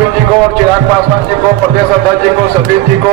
Rafale जी को और चिराग पासवान जी को, प्रदेश अध्यक्ष जी को, सतीश जी को,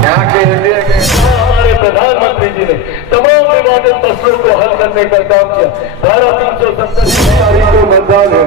यहाँ के एनडीए के हमारे प्रधानमंत्री जी ने तमाम विवादित मसलों को हल करने का काम किया। धारा 370 की तारीख को मतदान है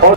और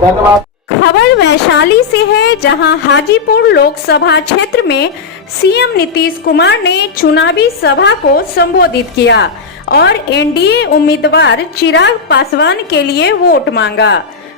धन्यवाद। खबर वैशाली से है, जहां हाजीपुर लोकसभा क्षेत्र में सीएम नीतीश कुमार ने चुनावी सभा को संबोधित किया और एनडीए उम्मीदवार चिराग पासवान के लिए वोट मांगा।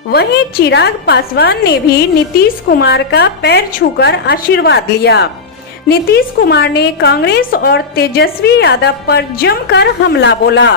वहीं चिराग पासवान ने भी नीतीश कुमार का पैर छूकर आशीर्वाद लिया। नीतीश कुमार ने कांग्रेस और तेजस्वी यादव पर जमकर हमला बोला।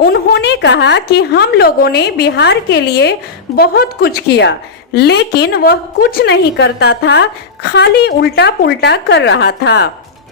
उन्होंने कहा कि हम लोगों ने बिहार के लिए बहुत कुछ किया, लेकिन वह कुछ नहीं करता था, खाली उल्टा पुल्टा कर रहा था,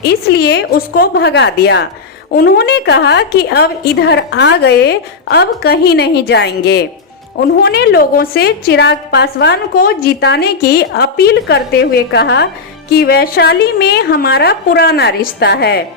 इसलिए उसको भगा दिया। उन्होंने कहा कि अब इधर आ गए, अब कहीं नहीं जाएंगे। उन्होंने लोगों से चिराग पासवान को जिताने की अपील करते हुए कहा कि वैशाली में हमारा पुराना रिश्ता है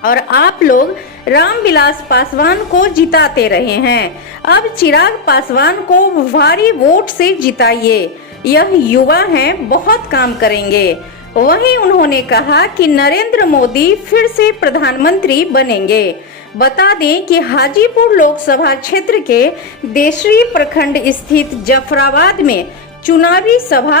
और आप लोग रामविलास पासवान को जिताते रहे हैं। अब चिराग पासवान को भारी वोट से जिताइए, यह युवा हैं, बहुत काम करेंगे। वहीं उन्होंने कहा कि नरेंद्र मोदी फिर से प्रधानमंत्री बनेंगे। बता दें कि हाजीपुर लोकसभा क्षेत्र के देसरी प्रखंड स्थित जफराबाद में चुनावी सभा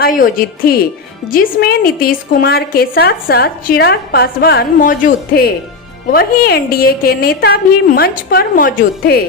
आयोजित थी, जिसमें नीतीश कुमार के साथ साथ चिराग पासवान मौजूद थे। वहीं एनडीए के नेता भी मंच पर मौजूद थे,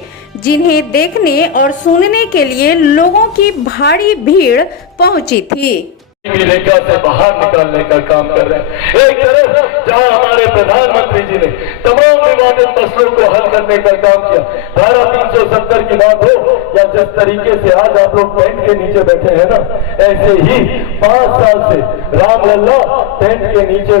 जिन्हें देखने और सुनने के लिए लोगों की भारी भीड़ पहुंची थी। रेखा से बाहर निकालने का काम कर रहे हैं। एक तरफ जहां हमारे प्रधानमंत्री जी ने तमाम विवादित मसलों को हल करने का काम किया, धारा 370 की बात हो या जिस तरीके से आज आप लोग टेंट के नीचे बैठे हैं ना, ऐसे ही 5 साल से रामलला टेंट के नीचे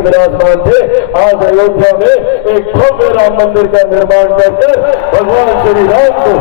विराजमान थे। आज अयोध्या में एक भव्य राम मंदिर का निर्माण करके भगवान श्री राम को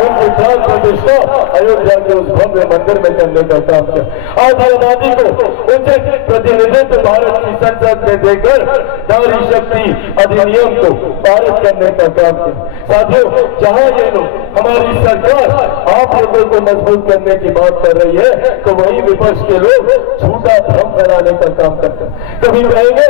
उनकी प्राण प्रतिष्ठा अयोध्या के उस भव्य मंदिर में करने का काम किया। आज आबादी को उचित प्रतिनिधित्व भारत की संसद में देकर नारी शक्ति अधिनियम को पारित करने का काम किया। साथियों, जहां ये लोग हमारी सरकार आप लोगों को मजबूत करने की बात कर रही है, तो वही विपक्ष के लोग झूठा भ्रम फैलाने का काम करते हैं। कभी कहेंगे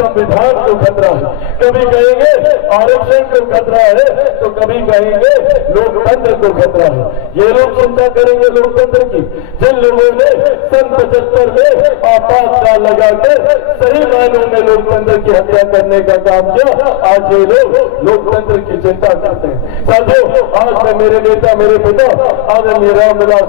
संविधान को खतरा है, कभी कहेंगे आरक्षण को खतरा है, तो कभी कहेंगे लोकतंत्र को खतरा है। ये लोग चिंता करेंगे लोकतंत्र की, जिन लोगों ने सन 75 में आपातकाल लगाकर सही मायनों में लोकतंत्र की हत्या करने का काम किया। आज ये लोग लोकतंत्र की चिंता करते हैं। साथियों, आज मैं मेरे नेता, मेरे पिता आदरणीय रामविलास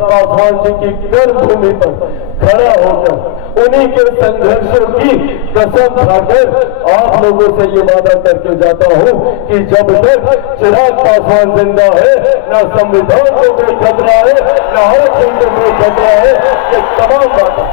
पासवान जी की कर्मभूमि पर खड़ा होकर उन्हीं के संघर्षों की कसम खाकर आप लोगों से ये वादा करके जाता हूं कि जब तक चिराग पासवान जिंदा है, न संविधान को कोई खतरा है, न आरक्षण को कोई खतरा है। ये तमाम बातें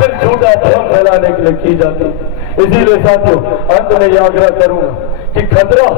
सिर्फ झूठा भ्रम फैलाने के लिए की जाती है। इसीलिए साथियों, अंत में यह आग्रह करूंगा कि खतरा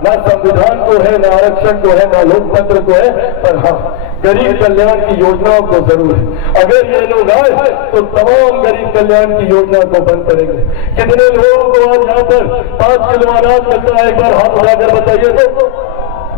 न संविधान को है, न आरक्षण को है, न लोकतंत्र को है, पर हाँ, गरीब कल्याण की योजनाओं को जरूर है। अगर ये लोग आए तो तमाम गरीब कल्याण की योजना को बंद करेंगे। कितने लोगों को आज यहाँ पर 5 किलो अनाज मिलता है? एक बार हाथ उठाकर बताइए तो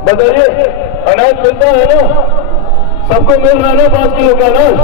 बताइए। अनाज मिलता है ना? सबको मिल रहा है ना 5 किलो का अनाज?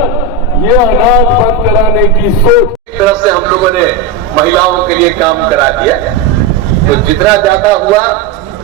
ये अनाज बंद कराने की सोच एक तरफ से हम लोगों ने महिलाओं के लिए काम करा दिया, तो जितना ज्यादा हुआ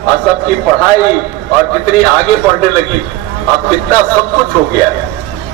और सबकी पढ़ाई और जितनी आगे बढ़ने लगी, अब कितना सब कुछ हो गया।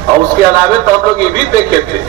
और उसके अलावा तो हम लोग ये भी देखे थे,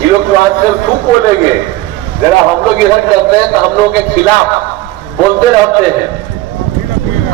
ये लोग तो आजकल खूब बोलेंगे, जरा हम लोग इधर करते हैं तो हम लोगों के खिलाफ बोलते रहते हैं।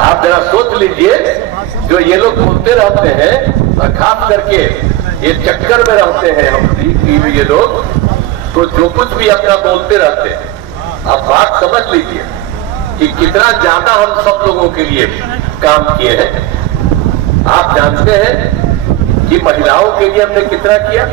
आप जरा सोच लीजिए, जो ये लोग बोलते रहते हैं और खास करके ये चक्कर में रहते हैं हम ये लोग, तो जो कुछ भी अपना बोलते रहते हैं। आप बात समझ लीजिए कि कितना ज्यादा हम सब लोगों के लिए काम किए हैं। आप जानते हैं कि महिलाओं के लिए हमने कितना किया।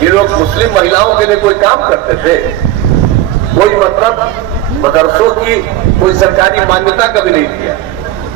ये लोग मुस्लिम महिलाओं के लिए कोई काम करते थे? कोई मतलब मदरसों की कोई सरकारी मान्यता कभी नहीं दिया।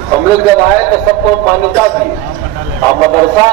हम लोग जब आए तो सबको मान्यता दी। अब मदरसा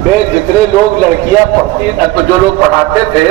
में जितने लोग लड़कियां पढ़ती, तो जो लोग पढ़ाते थे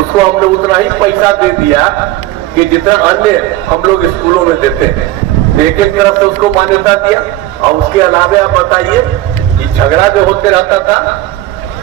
उसको हमने उतना ही पैसा दे दिया कि जितना अन्य हम लोग स्कूलों में देते हैं। एक एक तरफ से उसको मान्यता दिया। और उसके अलावे आप बताइए कि झगड़ा जो होते रहता था,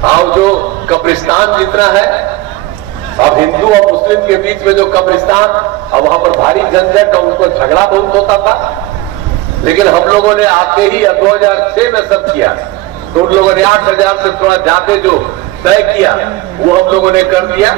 और जो कब्रिस्तान जितना है, अब हिंदू और मुस्लिम के बीच में जो कब्रिस्तान, अब वहां पर भारी झंझट और उनको झगड़ा बहुत होता था। लेकिन हम लोगों ने आते ही 2006 में सब किया, तो उन लोगों ने 8,000 से थोड़ा ज्यादा जो तय किया वो हम लोगों ने कर दिया।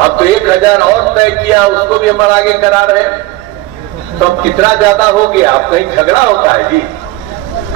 अब तो 1,000 और तय किया, उसको भी हम आगे करा रहे हैं। तो अब कितना ज्यादा हो गया। अब कहीं झगड़ा होता है जी,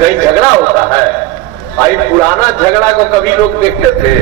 कहीं झगड़ा होता है। आई पुराना झगड़ा को कभी लोग देखते थे,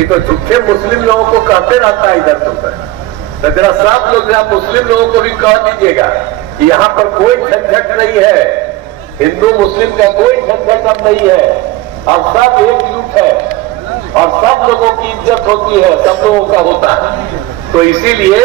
तो झूठे मुस्लिम लोगों को कहते रहता है इधर से उधर। तो जरा सब लोग जरा मुस्लिम लोगों को भी कह दीजिएगा कि यहाँ पर कोई झंझट नहीं है, हिंदू मुस्लिम का कोई झंझट अब नहीं है। अब सब एकजुट है और सब लोगों की इज्जत होती है, सब लोगों का होता है। तो इसीलिए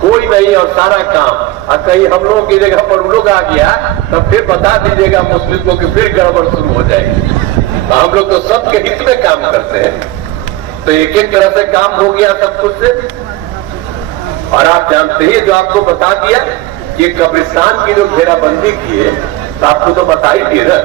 कोई नहीं और सारा काम। और कहीं हम लोगों की जगह पर लोग आ गया तब फिर बता दीजिएगा मुस्लिम को कि फिर गड़बड़ शुरू हो जाएगी। तो हम लोग तो सबके हित में काम करते हैं। तो एक एक तरह से काम हो गया सब कुछ से। और आप जानते ही, जो आपको बता दिया कि कब्रिस्तान की जो घेराबंदी की है, तो आपको तो बता ही दिए ना,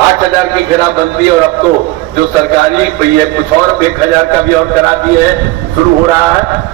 8,000 की घेराबंदी। और अब तो जो सरकारी ये कुछ और 1,000 का भी और करा दिए हैं, शुरू हो रहा है।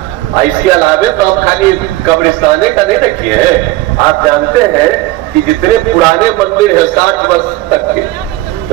इसके अलावे तो हम खाली कब्रिस्ताने का नहीं रखिए हैं। आप जानते हैं कि जितने पुराने मंदिर है 60 वर्ष तक के,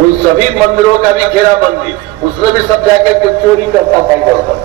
उन सभी मंदिरों का भी घेराबंदी, उसमें भी सब जाके कुछ चोरी करता था इधर पर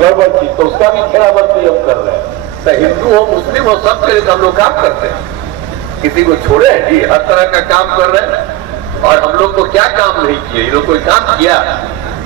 गड़बड़ थी, तो उसका भी घेराबंदी हम कर रहे हैं। तो हिंदू हो मुस्लिम हो सब के हम लोग काम करते हैं, किसी को छोड़े हैं जी, हर तरह का काम कर रहे हैं। और हम लोग को क्या काम नहीं किए, ये लोग कोई काम किया?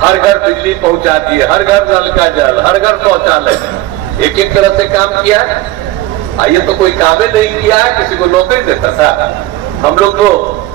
हर घर बिजली पहुंचा दिए, हर घर नल का जल, हर घर शौचालय, एक एक तरह से काम किया है। ये तो कोई काम ही नहीं किया है, किसी को नौकरी देता था। हम लोग तो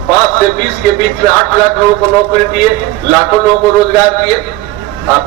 5 से 20 के बीच में 8 लाख लोगों को नौकरी दिए, लाखों लोगों को रोजगार दिए।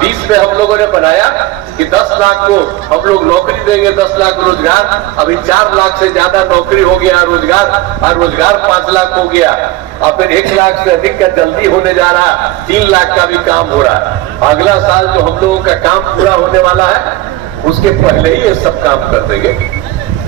20 में हम लोगों ने बनाया कि 10 लाख को हम लोग नौकरी देंगे, 10 लाख रोजगार। अभी 4 लाख से ज्यादा नौकरी हो गया रोजगार, और रोजगार 5 लाख हो गया। और फिर 1 लाख से अधिक का जल्दी होने जा रहा, 3 लाख का भी काम हो रहा है। अगला साल जो हम लोगों का काम पूरा होने वाला है, उसके पहले ही ये सब काम कर देंगे।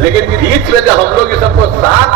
लेकिन बीच में जब हम लोग ये सबको साथ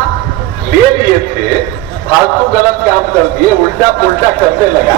ले लिए थे, फालतू गलत काम कर दिए, उल्टा पुल्टा करने लगा।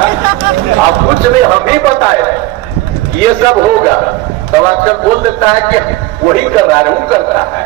आप कुछ नहीं, हम ही बताए ये सब होगा, तब आजकल बोल देता है कि वही कर रहा है, वो करता है,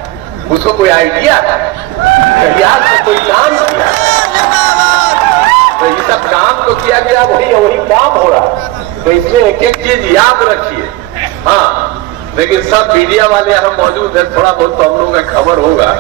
उसको कोई आइडिया है, याद से कोई काम किया। तो ये सब काम तो किया गया, वही काम हो रहा। तो इसलिए एक एक चीज याद रखिए। हाँ, लेकिन सब मीडिया वाले यहाँ मौजूद है, थोड़ा बहुत तो हम लोगों का खबर होगा,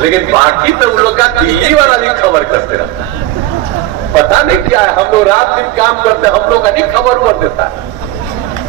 लेकिन बाकी तो उन लोग का दिल्ली वाला भी खबर करते रहता है। पता नहीं क्या है, हम लोग रात दिन काम करते हैं, हम लोग का नहीं खबर कर देता है,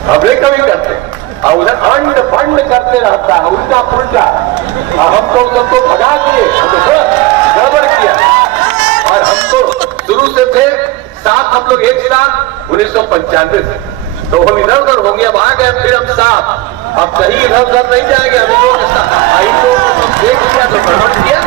हमने कभी करते और उधर अंड फंड करते रहता है, उल्टा पुल्टा। हम तो सबको भगा दिए, गड़बड़ किया। और हमको शुरू से थे साथ, हम लोग एक साथ 1995 से, तो हम इधर उधर होंगे, अब आ गए फिर हम साथ। अब कहीं इधर उधर नहीं जाएंगे, हम लोगों के साथ देख लिया तो गड़बड़ किया।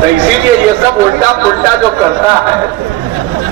तो इसीलिए ये सब उल्टा पुल्टा जो करता है,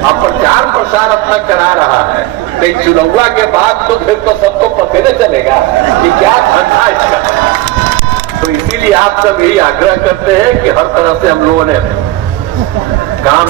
अब प्रचार प्रसार अपना करा रहा है, तो चुनाव के बाद तो फिर तो सबको पता नहीं चलेगा कि क्या धंधा इसका। तो इसीलिए आप सब यही आग्रह करते हैं कि हर तरह से हम लोगों ने काम